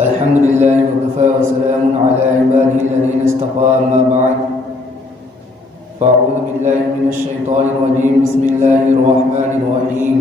الحمد لله وكفى وسلام على عباده الذين اصطفى أما بعد فأعوذ بالله من الشيطان الرجيم بسم الله الرحمن الرحيم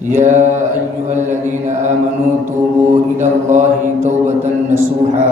يا أيها الذين آمنوا توبوا إلى الله توبة نصوحا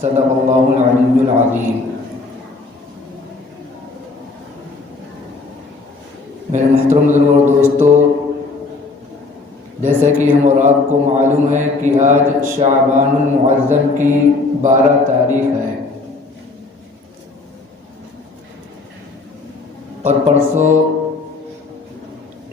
صدق الله العلي العظيم. میرے محترم بزرگوں اور دوستو، جیسا کہ ہم اور آپ کو معلوم ہے کہ آج شعبان المعظم کی 12 تاریخ ہے اور پرسوں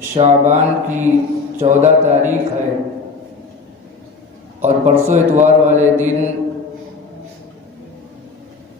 شعبان کی 14 تاریخ ہے اور پرسوں اتوار والے دن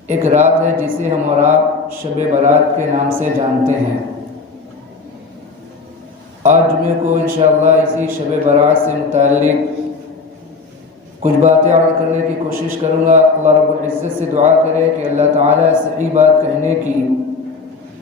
ایک رات ہے جسے ہم اور آپ شب برات کے نام سے جانتے ہیں. آج جمعے کو انشاءاللہ اسی شب برات سے متعلق کچھ باتیں عرض کرنے کی کوشش کروں گا. اللہ رب العزت سے دعا کرے کہ اللہ تعالیٰ صحیح بات کہنے کی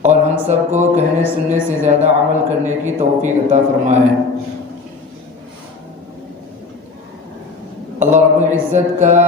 اور ہم سب کو کہنے سننے سے زیادہ عمل کرنے کی توفیق عطا فرمائے. اللہ رب العزت کا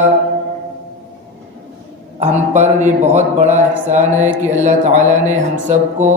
ہم پر یہ بہت بڑا احسان ہے کہ اللہ تعالیٰ نے ہم سب کو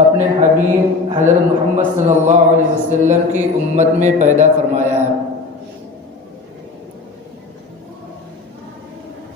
اپنے حبیب حضرت محمد صلی اللہ علیہ وسلم کی امت میں پیدا فرمایا ہے.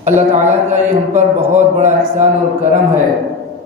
اللہ تعالیٰ کا یہ ہم پر بہت بڑا احسان اور کرم ہے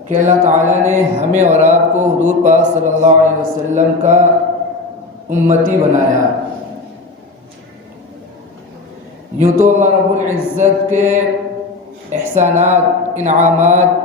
کہ اللہ تعالیٰ نے ہمیں اور آپ کو حضور پاک صلی اللہ علیہ وسلم کا امتی بنایا. یوں تو اللہ رب العزت کے احسانات، انعامات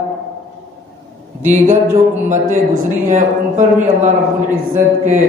دیگر جو امتیں گزری ہیں ان پر بھی اللہ رب العزت کے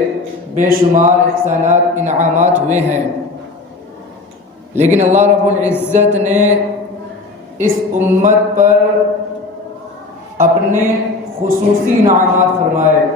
بے شمار احسانات، انعامات ہوئے ہیں، لیکن اللہ رب العزت نے اس امت پر اپنے خصوصی انعامات فرمائے.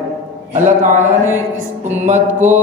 اللہ تعالیٰ نے اس امت کو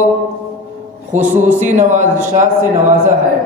خصوصی نوازشات سے نوازا ہے.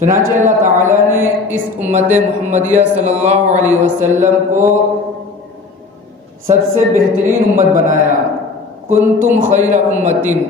چنانچہ اللہ تعالیٰ نے اس امت محمدیہ صلی اللہ علیہ وسلم کو سب سے بہترین امت بنایا. کنتم خیر امتن،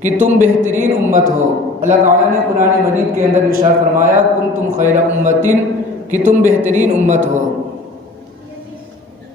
کہ تم بہترین امت ہو. اللہ تعالیٰ نے قرآن مجید کے اندر ارشاد فرمایا کنتم خیر امتن، کہ تم بہترین امت ہو.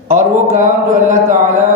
اور وہ کام جو اللہ تعالیٰ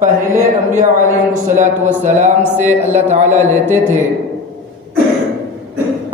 پہلے انبیاء علیہ السلام سے اللہ تعالیٰ لیتے تھے،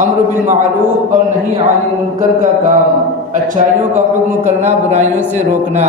امر بالمعروف اور نہی عن المنکر کا کام، اچھائیوں کا حکم کرنا، برائیوں سے روکنا،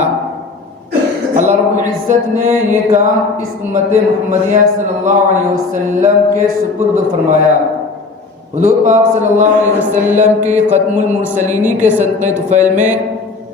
اللہ رب العزت نے یہ کام اس امت محمدیہ صلی اللہ علیہ وسلم کے سپرد فرمایا. حضور پاک صلی اللہ علیہ وسلم کے ختم المرسلینی کے سنۃ طفیل میں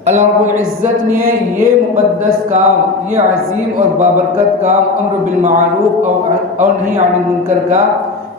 اللہ رب العزت نے یہ مقدس کام، یہ عظیم اور بابرکت کام امر بالمعروف اور نہی عن المنکر کا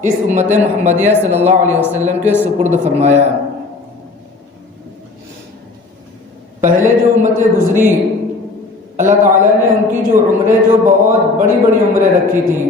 اس امت محمدیہ صلی اللہ علیہ وسلم کے سپرد فرمایا. پہلے جو امتیں گزری اللہ تعالیٰ نے ان کی جو عمریں جو بہت بڑی بڑی عمریں رکھی تھی،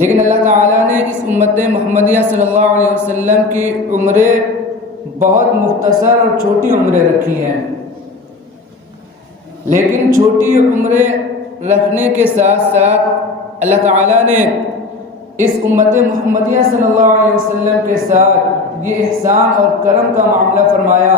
لیکن اللہ تعالیٰ نے اس امت محمدیہ صلی اللہ علیہ وسلم کی عمریں بہت مختصر اور چھوٹی عمریں رکھی ہیں. لیکن چھوٹی عمریں رکھنے کے ساتھ ساتھ اللہ تعالیٰ نے اس امت محمدیہ صلی اللہ علیہ وسلم کے ساتھ یہ احسان اور کرم کا معاملہ فرمایا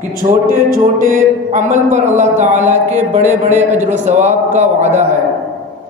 کہ چھوٹے چھوٹے عمل پر اللہ تعالیٰ کے بڑے بڑے اجر و ثواب کا وعدہ ہے.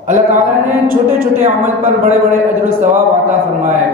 اللہ تعالیٰ نے چھوٹے چھوٹے عمل پر بڑے بڑے اجر و ثواب عطا فرمائے.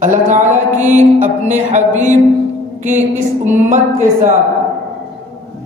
اللہ تعالیٰ کی اپنے حبیب کی اس امت کے ساتھ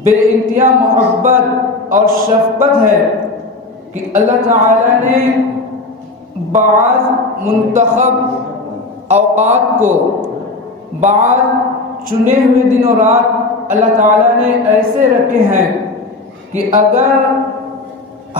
بے انتہا محبت اور شفقت ہے کہ اللہ تعالیٰ نے بعض منتخب اوقات کو، بعض چنے ہوئے دن و رات اللہ تعالیٰ نے ایسے رکھے ہیں کہ اگر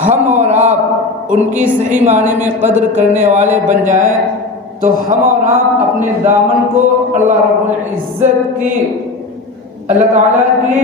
ہم اور آپ ان کی صحیح معنی میں قدر کرنے والے بن جائیں تو ہم اور آپ اپنے دامن کو اللہ رب العزت کی، اللہ تعالیٰ کی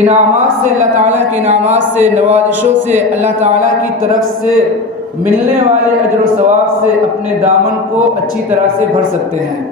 انعامات سے، اللہ تعالیٰ کے انعامات سے، نوازشوں سے، اللہ تعالیٰ کی طرف سے ملنے والے اجر و ثواب سے اپنے دامن کو اچھی طرح سے بھر سکتے ہیں.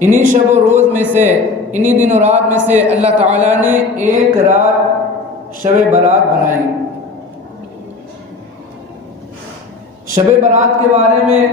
انہی شب و روز میں سے، انہی دن و رات میں سے اللہ تعالیٰ نے ایک رات شب برات بنائی. شب برات کے بارے میں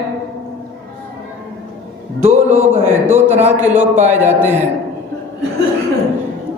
دو لوگ ہیں، دو طرح کے لوگ پائے جاتے ہیں۔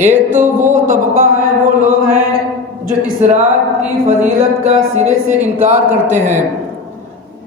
ایک تو وہ طبقہ ہے، وہ لوگ ہیں جو اس رات کی فضیلت کا سرے سے انکار کرتے ہیں،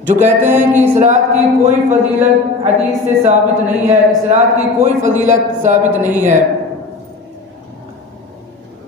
جو کہتے ہیں کہ اس رات کی کوئی فضیلت حدیث سے ثابت نہیں ہے، اس رات کی کوئی فضیلت ثابت نہیں ہے۔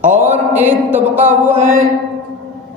اور ایک طبقہ وہ ہے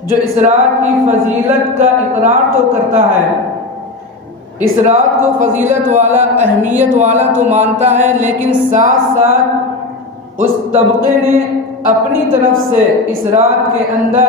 جو اس رات کی فضیلت کا اقرار تو کرتا ہے، اس رات کو فضیلت والا، اہمیت والا تو مانتا ہے، لیکن ساتھ ساتھ اس طبقے نے اپنی طرف سے اس رات کے اندر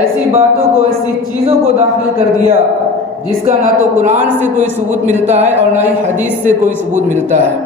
ایسی باتوں کو، ایسی چیزوں کو داخل کر دیا جس کا نہ تو قرآن سے کوئی ثبوت ملتا ہے اور نہ ہی حدیث سے کوئی ثبوت ملتا ہے۔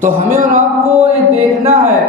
تو ہمیں اور آپ کو یہ دیکھنا ہے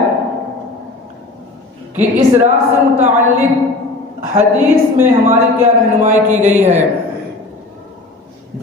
کہ اس رات سے متعلق حدیث میں ہماری کیا رہنمائی کی گئی ہے۔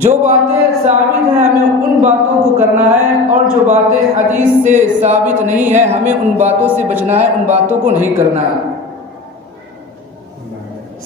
جو باتیں ثابت ہیں ہمیں ان باتوں کو کرنا ہے، اور جو باتیں حدیث سے ثابت نہیں ہے ہمیں ان باتوں سے بچنا ہے، ان باتوں کو نہیں کرنا ہے۔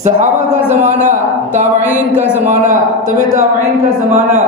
صحابہ کا زمانہ، تابعین کا زمانہ، تبع تابعین کا زمانہ،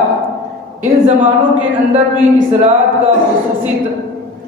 ان زمانوں کے اندر بھی اس رات کا خصوصی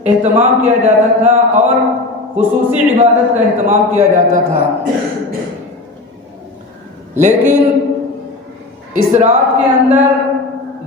اہتمام کیا جاتا تھا اور خصوصی عبادت کا اہتمام کیا جاتا تھا۔ لیکن اس رات کے اندر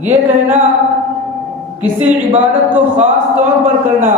یہ کہنا، کسی عبادت کو خاص طور پر کرنا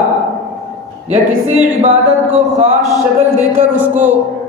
یا کسی عبادت کو خاص شکل دے کر اس کو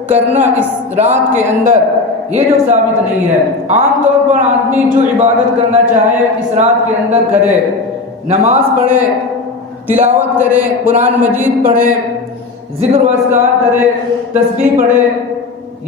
کرنا اس رات کے اندر، یہ جو ثابت نہیں ہے۔ عام طور پر آدمی جو عبادت کرنا چاہے اس رات کے اندر کرے، نماز پڑھے، تلاوت کرے، قرآن مجید پڑھے، ذکر و اذکار کرے، تسبیح پڑھے،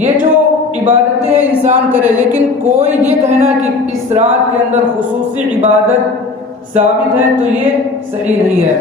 یہ جو عبادتیں انسان کرے، لیکن کوئی یہ کہنا کہ اس رات کے اندر خصوصی عبادت ثابت ہے تو یہ صحیح نہیں ہے۔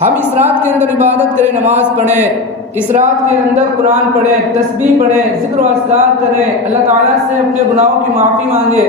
ہم اس رات کے اندر عبادت کریں، نماز پڑھیں، اس رات کے اندر قرآن پڑھیں، تسبیح پڑھیں، ذکر و اذکار کریں، اللہ تعالیٰ سے اپنے گناہوں کی معافی مانگے،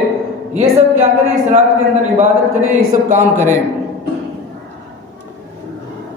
یہ سب کیا کریں؟ اس رات کے اندر عبادت کریں، یہ سب کام کریں۔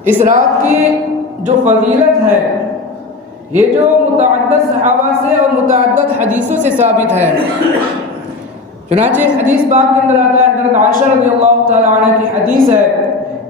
اس رات کی جو فضیلت ہے یہ جو متعدد صحابہ سے اور متعدد حدیثوں سے ثابت ہے۔ چنانچہ حدیث پاک کے اندر آتا ہے، حضرت عائشہ رضی اللہ تعالیٰ عنہ کی حدیث ہے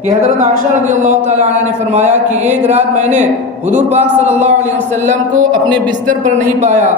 کہ حضرت عائشہ رضی اللہ تعالیٰ عنہ نے فرمایا کہ ایک رات میں نے حضور پاک صلی اللہ علیہ وسلم کو اپنے بستر پر نہیں پایا،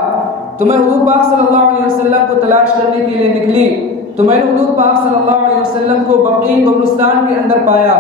تو میں حضور پاک صلی اللہ علیہ وسلم کو تلاش کرنے کے لیے نکلی، تو میں نے حضور پاک صلی اللہ علیہ وسلم کو بقیع قبرستان کے اندر پایا۔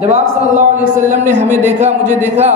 جب آپ صلی اللہ علیہ وسلم نے ہمیں دیکھا، مجھے دیکھا،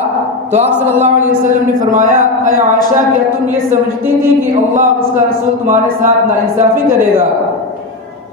تو آپ صلی اللہ علیہ وسلم نے فرمایا، اے عائشہ کیا تم یہ سمجھتی تھی کہ اللہ اور اس کا رسول تمہارے ساتھ ناانصافی کرے گا؟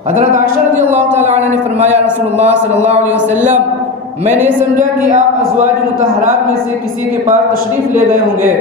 حضرت عائشہ رضی اللہ تعالیٰ عنہ نے فرمایا، رسول اللہ صلی اللہ علیہ وسلم میں نے سمجھا کہ آپ ازواج مطہرات میں سے کسی کے پاس تشریف لے گئے ہوں گے۔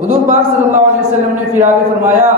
حضور پاک صلی اللہ علیہ وسلم نے پھر آگے فرمایا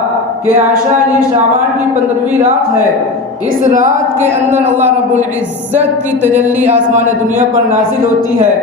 کہ عائشہ یہ شعبان کی 15ویں رات ہے، اس رات کے اندر اللہ رب العزت کی تجلی آسمان دنیا پر نازل ہوتی ہے،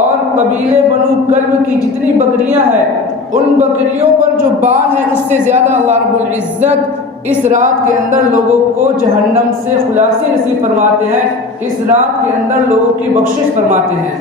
اور قبیلے بنو کلب کی جتنی بکریاں ہیں ان بکریوں پر جو بال ہے اس سے زیادہ اللہ رب العزت اس رات کے اندر لوگوں کو جہنم سے خلاصی نصیب فرماتے ہیں، اس رات کے اندر لوگوں کی بخشش فرماتے ہیں۔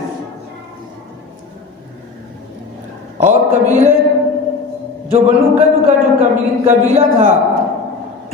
اور قبیلے جو بنو کلب کا جو قبیلہ تھا،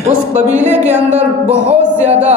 اس قبیلے کے اندر بہت زیادہ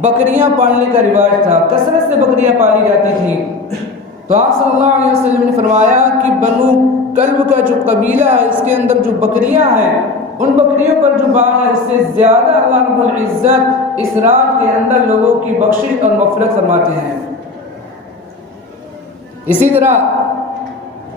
بکریاں پالنے کا رواج تھا، کثرت سے بکریاں پالی جاتی تھیں۔ تو آپ صلی اللہ علیہ وسلم نے فرمایا کہ بنو کلب کا جو قبیلہ ہے اس کے اندر جو بکریاں ہیں، ان بکریوں پر جو بال ہے اس سے زیادہ اللہ رب العزت اس رات کے اندر لوگوں کی بخشش اور مغفرت فرماتے ہیں۔ اسی طرح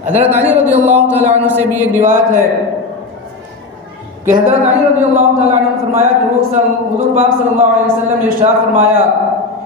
حضرت علی رضی اللہ تعالیٰ عنہ سے بھی ایک روایت ہے کہ حضرت علی رضی اللہ تعالیٰ عنہ نے فرمایا کہ حضور پاک صلی اللہ علیہ وسلم نے ارشاد فرمایا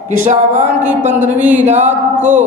کہ شعبان کی 15ویں رات کو،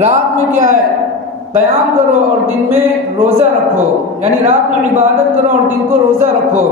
رات میں کیا ہے؟ قیام کرو اور دن میں روزہ رکھو، یعنی رات میں عبادت کرو اور دن کو روزہ رکھو،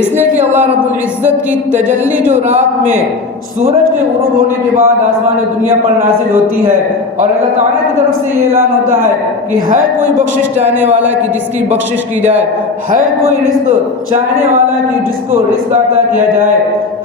اس لیے کہ اللہ رب العزت کی تجلی جو رات میں سورج کے غروب ہونے کے بعد آسمان دنیا پر نازل ہوتی ہے، اور اللہ تعالیٰ کی طرف سے یہ اعلان ہوتا ہے کہ ہے کوئی بخشش چاہنے والا کہ جس کی بخشش کی جائے، ہے کوئی رزق چاہنے والا کہ جس کو رزق عطا کیا جائے،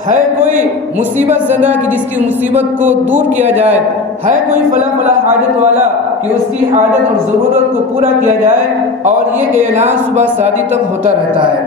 ہے کوئی مصیبت زدہ کہ جس کی مصیبت کو دور کیا جائے، ہے کوئی فلاں حاجت والا کہ اس کی حاجت اور ضرورت کو پورا کیا جائے، اور یہ اعلان صبح شادی تک ہوتا رہتا ہے۔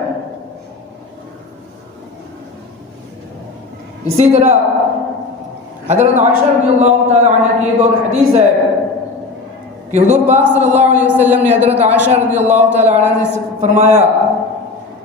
اسی طرح حضرت عائشہ رضی اللہ تعالی عنہ کی ایک اور حدیث ہے کہ حضور پاک صلی اللہ علیہ وسلم نے حضرت عائشہ رضی اللہ تعالی عنہ سے فرمایا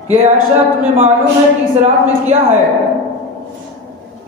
کہ عائشہ تمہیں معلوم ہے کہ اس رات میں کیا ہے؟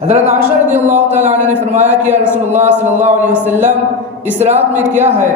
حضرت عائشہ رضی اللہ تعالی عنہ نے فرمایا کہ یا رسول اللہ صلی اللہ علیہ وسلم اس رات میں کیا ہے؟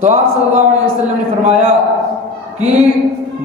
تو آپ صلی اللہ علیہ وسلم نے فرمایا کہ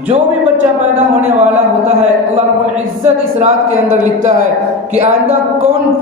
جو بھی بچہ پیدا ہونے والا ہوتا ہے اللہ رب العزت اس رات کے اندر لکھتا ہے کہ آئندہ کون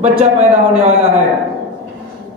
بچہ پیدا ہونے والا ہے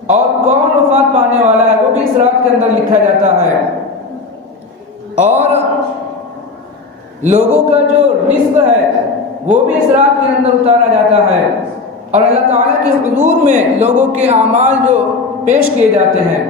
اور کون وفات پانے والا ہے، وہ بھی اس رات کے اندر لکھا جاتا ہے، اور لوگوں کا جو رزق ہے وہ بھی اس رات کے اندر اتارا جاتا ہے، اور اللہ تعالیٰ کے حضور میں لوگوں کے اعمال جو پیش کیے جاتے ہیں۔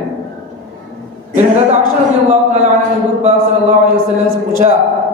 پھر حضرت عائشہ رضی اللہ تعالیٰ عنہ نے حضور پاک صلی اللہ علیہ وسلم سے پوچھا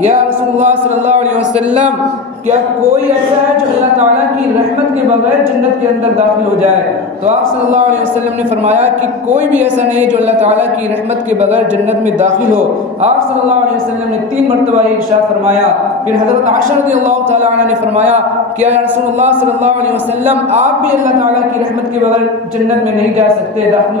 یا رسول اللہ صلی اللہ علیہ وسلم کیا کوئی ایسا ہے جو اللہ تعالیٰ کی رحمت کے بغیر جنت کے اندر داخل ہو جائے؟ تو آپ صلی اللہ علیہ وسلم نے فرمایا کہ کوئی بھی ایسا نہیں ہے جو اللہ تعالیٰ کی رحمت کے بغیر جنت میں داخل ہو۔ آپ صلی اللہ علیہ وسلم نے 3 مرتبہ یہ ارشاد فرمایا۔ پھر حضرت عائشہ رضی اللہ تعالیٰ عنہ نے فرمایا کہ یا رسول اللہ صلی اللہ علیہ وسلم آپ بھی اللہ تعالیٰ کی رحمت کے بغیر جنت میں نہیں جا سکتے، داخل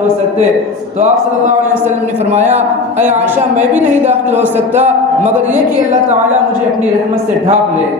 ہو سکتے؟ تو آپ صلی اللہ علیہ وسلم نے فرمایا اے عائشہ میں بھی نہیں داخل ہو سکتا مگر یہ کہ اللہ تعالیٰ مجھے اپنی رحمت سے ڈھانپ لے۔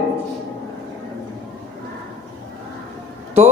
تو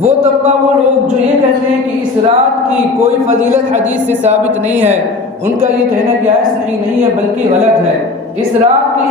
وہ طبقہ، وہ لوگ جو یہ کہتے ہیں کہ اس رات کی کوئی فضیلت حدیث سے ثابت نہیں ہے، ان کا یہ کہنا کہ صحیح نہیں ہے بلکہ غلط ہے۔ اس رات کی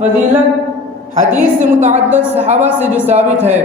فضیلت حدیث سے متعدد صحابہ سے جو ثابت ہے،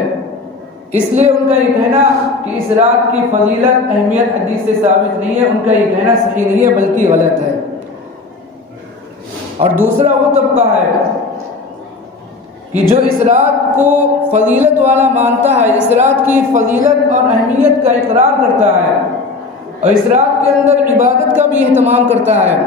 اس لیے ان کا یہ کہنا کہ اس رات کی فضیلت اہمیت حدیث سے ثابت نہیں ہے، ان کا یہ کہنا صحیح نہیں ہے بلکہ غلط ہے۔ اور دوسرا وہ طبقہ ہے کہ جو اس رات کو فضیلت والا مانتا ہے، اس رات کی فضیلت اور اہمیت کا اقرار کرتا ہے، اور اس رات کے اندر عبادت کا بھی اہتمام کرتا ہے،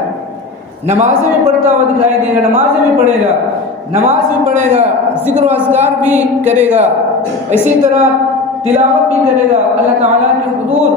نمازیں بھی پڑھتا ہوا دکھائی دے گا، نمازیں بھی پڑھے گا، نماز بھی پڑھے گا، ذکر و اذکار بھی کرے گا، اسی طرح تلاوت بھی کرے گا، اللہ تعالیٰ کے حضور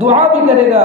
دعا بھی کرے گا،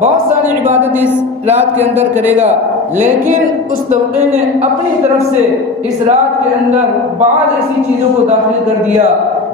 بہت ساری عبادت اس رات کے اندر کرے گا، لیکن اس طبقے نے اپنی طرف سے اس رات کے اندر بعض ایسی چیزوں کو داخل کر دیا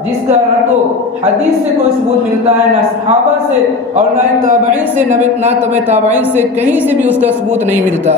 جس کا نہ تو حدیث سے کوئی ثبوت ملتا ہے، نہ صحابہ سے، اور نہ تابعین سے، نہ تبع تابعین سے، کہیں سے بھی اس کا ثبوت نہیں ملتا۔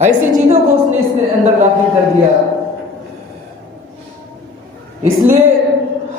ایسی چیزوں کو اس نے اس کے اندر داخل کر دیا۔ اس لیے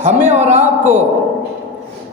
ہمیں اور آپ کو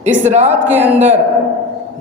اس رات کے اندر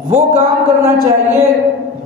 وہ کام کرنا چاہیے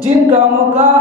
جن کاموں کا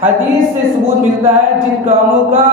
حدیث سے ثبوت ملتا ہے، جن کاموں کا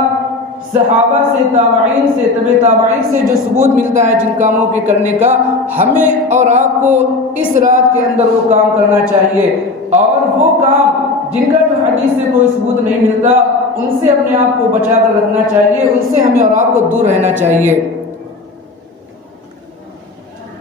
صحابہ سے، تابعین سے، تبع تابعین سے جو ثبوت ملتا ہے، جن کاموں کے کرنے کا، ہمیں اور آپ کو اس رات کے اندر وہ کام کرنا چاہیے، اور وہ کام جن کا جو حدیث سے کوئی ثبوت نہیں ملتا ان سے اپنے آپ کو بچا کر رکھنا چاہیے، ان سے ہمیں اور آپ کو دور رہنا چاہیے۔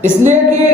اس لیے کہ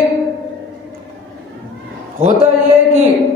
ہوتا یہ ہے کہ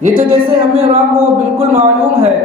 یہ تو جیسے ہمیں اور آپ کو بالکل معلوم ہے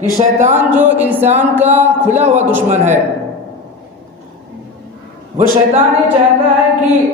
کہ شیطان جو انسان کا کھلا ہوا دشمن ہے، وہ شیطان یہ چاہتا ہے کہ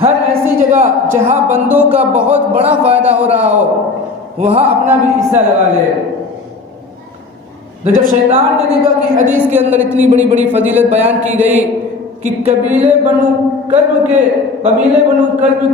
ہر ایسی جگہ جہاں بندوں کا بہت بڑا فائدہ ہو رہا ہو وہاں اپنا بھی حصہ لگا لے۔ تو جب شیطان نے دیکھا کہ حدیث کے اندر اتنی بڑی بڑی فضیلت بیان کی گئی کہ قبیلے بنو کلب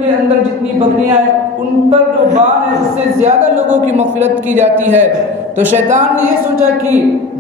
کے اندر جتنی بکریاں ہیں ان پر جو بال ہے اس سے زیادہ لوگوں کی مغفرت کی جاتی ہے، تو شیطان نے یہ سوچا کہ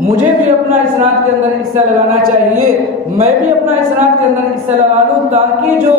مجھے بھی اپنا اس رات کے اندر حصہ لگانا چاہیے، میں بھی اپنا اس رات کے اندر حصہ لگا لوں تاکہ جو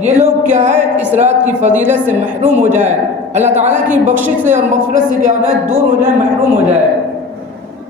یہ لوگ کیا ہے اس رات کی فضیلت سے محروم ہو جائیں، اللہ تعالیٰ کی بخشش سے اور مغفرت سے کیا ہو جائے، دور ہو جائے، محروم ہو جائے۔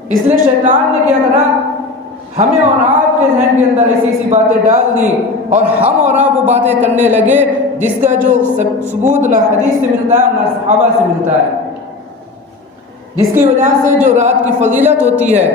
اس لیے شیطان نے کیا کرا، ہمیں اور آپ کے ذہن کے اندر ایسی ایسی باتیں ڈال دی اور ہم اور آپ وہ باتیں کرنے لگے جس کا جو ثبوت نہ حدیث سے ملتا ہے نہ صحابہ سے ملتا ہے، جس کی وجہ سے جو رات کی فضیلت ہوتی ہے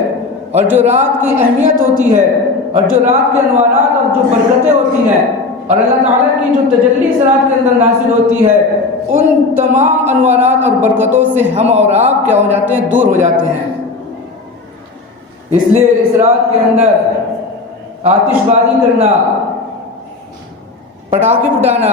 اور جو رات کی اہمیت ہوتی ہے اور جو رات کے انوارات اور جو برکتیں ہوتی ہیں اور اللہ تعالیٰ کی جو تجلی اس رات کے اندر نازل ہوتی ہے، ان تمام انوارات اور برکتوں سے ہم اور آپ کیا ہو جاتے ہیں، دور ہو جاتے ہیں۔ اس لیے اس رات کے اندر آتش بازی کرنا، پٹاخے پھٹانا،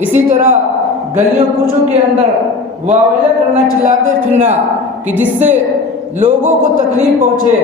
اسی طرح گلیوں کوچوں کے اندر واویلا کرنا، چلاتے پھرنا کہ جس سے لوگوں کو تکلیف پہنچے،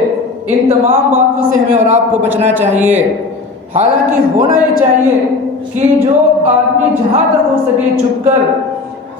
ان تمام باتوں سے ہمیں اور آپ کو بچنا چاہیے۔ حالانکہ ہونا یہ چاہیے کہ جو آدمی جہاں تک ہو سکے چھپ کر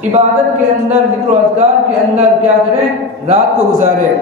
عبادت کے اندر، ذکر و اذکار کے اندر کیا کرے، رات کو گزارے،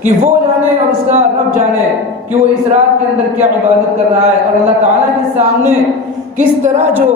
کہ وہ جانے اور اس کا رب جانے کہ وہ اس رات کے اندر کیا عبادت کر رہا ہے اور اللہ تعالیٰ کے سامنے کس طرح جو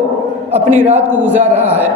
اپنی رات کو گزار رہا ہے۔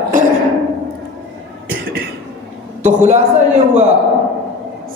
تو خلاصہ یہ ہوا،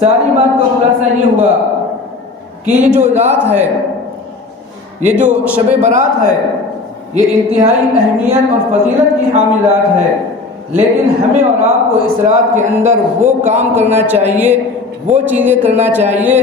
ساری بات کا خلاصہ یہ ہوا کہ یہ جو رات ہے، یہ جو شب برات ہے، یہ انتہائی اہمیت اور فضیلت کی حامل رات ہے، لیکن ہمیں اور آپ کو اس رات کے اندر وہ کام کرنا چاہیے، وہ چیزیں کرنا چاہیے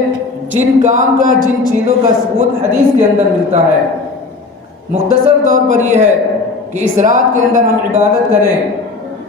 جن کام کا، جن چیزوں کا ثبوت حدیث کے اندر ملتا ہے۔ مختصر طور پر یہ ہے کہ اس رات کے اندر ہم عبادت کریں،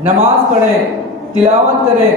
نماز پڑھیں، تلاوت کریں،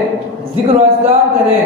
ذکر و اذکار کریں،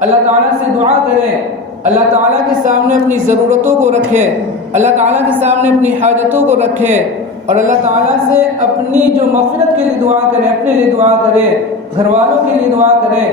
اللہ تعالیٰ سے دعا کریں، اللہ تعالیٰ کے سامنے اپنی ضرورتوں کو رکھیں، اللہ تعالیٰ کے سامنے اپنی حاجتوں کو رکھیں، اور اللہ تعالیٰ سے اپنی جو مغفرت کے لیے دعا کریں، اپنے لیے دعا کریں، گھر والوں کے لیے دعا کریں،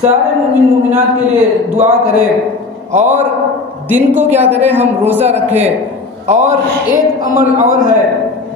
سارے مومن مومنات کے لیے دعا کریں، اور دن کو کیا کریں، ہم روزہ رکھیں۔ اور ایک عمل اور ہے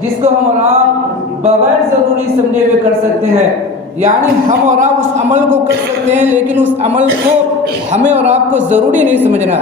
جس کو ہم اور آپ بغیر ضروری سمجھے ہوئے کر سکتے ہیں، یعنی ہم اور آپ اس عمل کو کر سکتے ہیں لیکن اس عمل کو ہمیں اور آپ کو ضروری نہیں سمجھنا،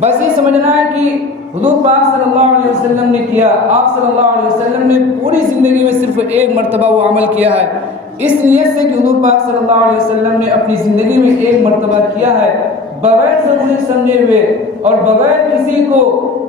بس یہ سمجھنا ہے کہ حضور پاک صلی اللہ علیہ وسلم نے کیا، آپ صلی اللہ علیہ وسلم نے پوری زندگی میں صرف ایک مرتبہ وہ عمل کیا ہے، اس نیت سے کہ حضور پاک صلی اللہ علیہ وسلم نے اپنی زندگی میں ایک مرتبہ کیا ہے، بغیر ضروری سمجھے ہوئے اور بغیر کسی کو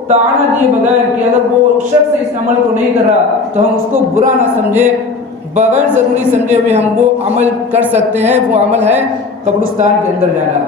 طعنہ دیے بغیر کہ اگر وہ شخص اس عمل کو نہیں کر رہا تو ہم اس کو برا نہ سمجھیں، بغیر ضروری سمجھے ہوئے ہم وہ عمل کر سکتے ہیں، وہ عمل ہے قبرستان کے اندر جانا۔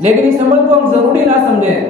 لیکن اس عمل کو ہم ضروری نہ سمجھیں،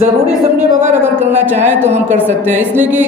ضروری سمجھے بغیر اگر کرنا چاہیں تو ہم کر سکتے ہیں، اس لیے کہ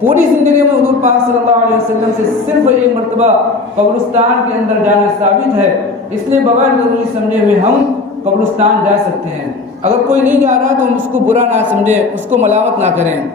پوری زندگی میں حضور پاک صلی اللہ علیہ وسلم سے صرف ایک مرتبہ قبرستان کے اندر جانا ثابت ہے، اس لیے بغیر ضروری سمجھے ہوئے ہم قبرستان جا سکتے ہیں۔ اگر کوئی نہیں جا رہا تو ہم اس کو برا نہ سمجھیں، اس کو ملامت نہ کریں۔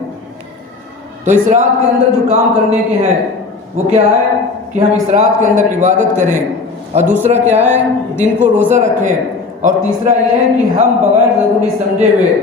تو اس رات کے اندر جو کام کرنے کے ہیں وہ کیا ہے کہ ہم اس رات کے اندر عبادت کریں، اور دوسرا کیا ہے، دن کو روزہ رکھیں، اور تیسرا یہ ہے کہ ہم بغیر ضروری سمجھے ہوئے،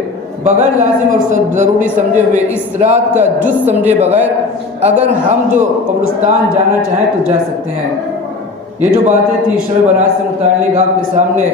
بغیر لازم اور ضروری سمجھے ہوئے، اس رات کا جز سمجھے بغیر اگر ہم جو قبرستان جانا چاہیں تو جا سکتے ہیں۔ یہ جو باتیں تھی شب برات سے متعلق آپ کے سامنے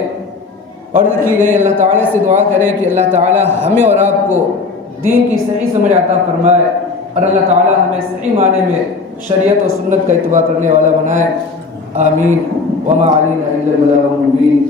عرض کی گئی، اللہ تعالیٰ سے دعا کریں کہ اللہ تعالیٰ ہمیں اور آپ کو دین کی صحیح سمجھ عطا فرمائے، اور اللہ تعالیٰ ہمیں صحیح معنی میں شریعت و سنت کا اتباع کرنے والا بنائے، آمین۔ وما علینا الا البلاغ المبین۔